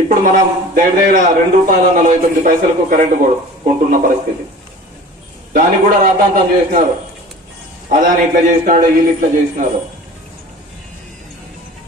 ఇప్పుడు మనం దగ్గర ₹2.49 కరెంటు కొంటున్న పరిస్థితి. దాన్ని కూడా రాతాంతం చేసినారు. అదాని ఇట్లా చేసినాడు, వీళ్ళు ఇట్లా చేసినారు.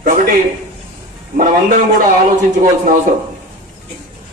కాబట్టి మనమందరం కూడా ఆలోచించుకోవాల్సిన అవసరం.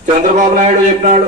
చంద్రబాబు నాయుడు చెప్పినాడు,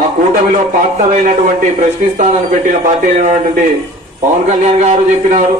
ఆ కూటమిలో పార్ట్నర్ అయినటువంటి ప్రశ్నిస్తానని పెట్టిన పార్టీ అయినటువంటి పవన్ కళ్యాణ్ గారు చెప్పినారు,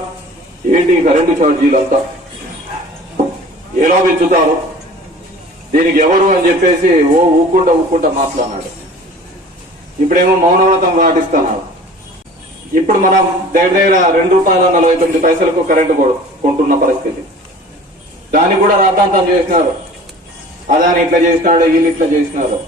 ఏంటి కరెంటు ఛార్జీలు అంతా ఎలా పెంచుతారు, దీనికి ఎవరు అని చెప్పేసి ఊక్కుంటా మాట్లాడినాడు. ఇప్పుడేమో మౌనవ్రతం పాటిస్తున్నారు. ఇప్పుడు మనం దగ్గర ₹2.49 కరెంటు కొంటున్న పరిస్థితి. దాన్ని కూడా రాతాంతం చేసినారు. అదాని ఇట్లా చేసినాడు, వీళ్ళు ఇట్లా చేసినారు.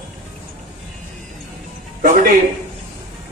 కాబట్టి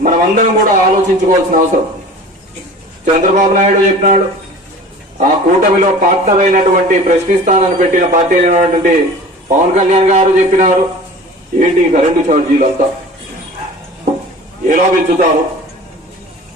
మనమందరం కూడా ఆలోచించుకోవాల్సిన అవసరం. చంద్రబాబు నాయుడు చెప్పినాడు, ఆ కూటమిలో పార్ట్నర్ అయినటువంటి ప్రశ్నిస్తానని పెట్టిన పార్టీ అయినటువంటి పవన్ కళ్యాణ్ గారు చెప్పినారు, ఏంటి కరెంటు ఛార్జీలు అంతా ఎలా పెంచుతారు,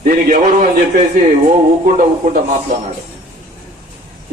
దీనికి ఎవరు అని చెప్పేసి ఊక్కుంటా మాట్లాడినాడు.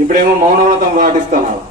ఇప్పుడేమో మౌనవ్రతం పాటిస్తున్నారు.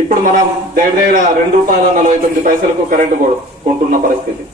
ఇప్పుడు మనం దగ్గర ₹2.49 కరెంటు కొంటున్న పరిస్థితి.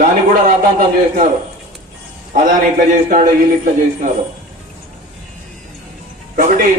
దాన్ని కూడా రాతాంతం చేసినారు. అదాని ఇట్లా చేసినాడు, వీళ్ళు ఇట్లా చేసినారు. కాబట్టి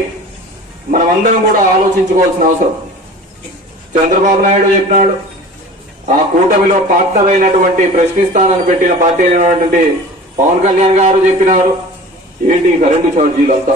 మనమందరం కూడా ఆలోచించుకోవాల్సిన అవసరం. చంద్రబాబు నాయుడు చెప్పినాడు, ఆ కూటమిలో పార్ట్నర్ అయినటువంటి ప్రశ్నిస్తానని పెట్టిన పార్టీ అయినటువంటి పవన్ కళ్యాణ్ గారు చెప్పినారు, ఏంటి కరెంటు ఛార్జీలు అంతా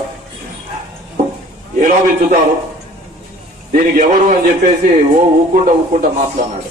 ఎలా పెంచుతారు, దీనికి ఎవరు అని చెప్పేసి ఊక్కుంటా మాట్లాడినాడు.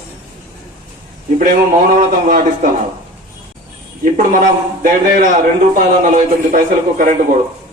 ఇప్పుడేమో మౌనవ్రతం పాటిస్తున్నారు. ఇప్పుడు మనం దగ్గర ₹2.49 కరెంటు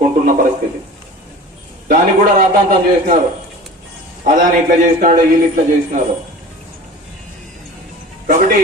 కొంటున్న పరిస్థితి. దాన్ని కూడా రాతాంతం చేసినారు. అదాని ఇట్లా చేసినాడు, వీళ్ళు ఇట్లా చేసినారు. కాబట్టి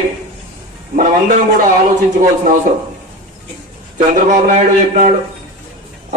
మనమందరం కూడా ఆలోచించుకోవాల్సిన అవసరం. చంద్రబాబు నాయుడు చెప్పినాడు,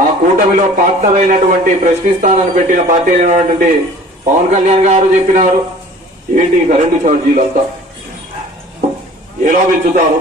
ఆ కూటమిలో పార్ట్నర్ అయినటువంటి ప్రశ్నిస్తానని పెట్టిన పార్టీ అయినటువంటి పవన్ కళ్యాణ్ గారు చెప్పినారు, ఏంటి కరెంటు ఛార్జీలు అంతా ఎలా పెంచుతారు,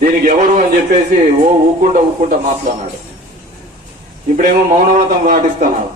దీనికి ఎవరు అని చెప్పేసి ఊక్కుంటా మాట్లాడినాడు. ఇప్పుడేమో మౌనవ్రతం పాటిస్తున్నారు.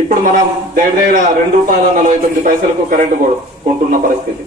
ఇప్పుడు మనం దగ్గర ₹2.49 కరెంటు కొంటున్న పరిస్థితి.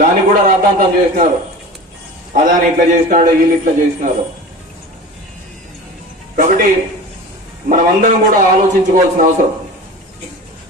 దాన్ని కూడా రాతాంతం చేసినారు. అదాని ఇట్లా చేసినాడు, వీళ్ళు ఇట్లా చేసినారు. కాబట్టి మనమందరం కూడా ఆలోచించుకోవాల్సిన అవసరం.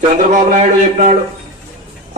చంద్రబాబు నాయుడు చెప్పినాడు,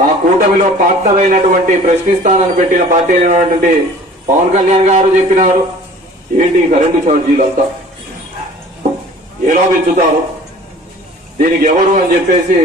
ఆ కూటమిలో పార్ట్నర్ అయినటువంటి ప్రశ్నిస్తానని పెట్టిన పార్టీ అయినటువంటి పవన్ కళ్యాణ్ గారు చెప్పినారు, ఏంటి కరెంటు ఛార్జీలు అంతా ఎలా పెంచుతారు, దీనికి ఎవరు అని చెప్పేసి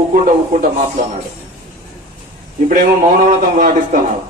ఊక్కుంటా మాట్లాడినాడు. ఇప్పుడేమో మౌనవ్రతం పాటిస్తున్నారు.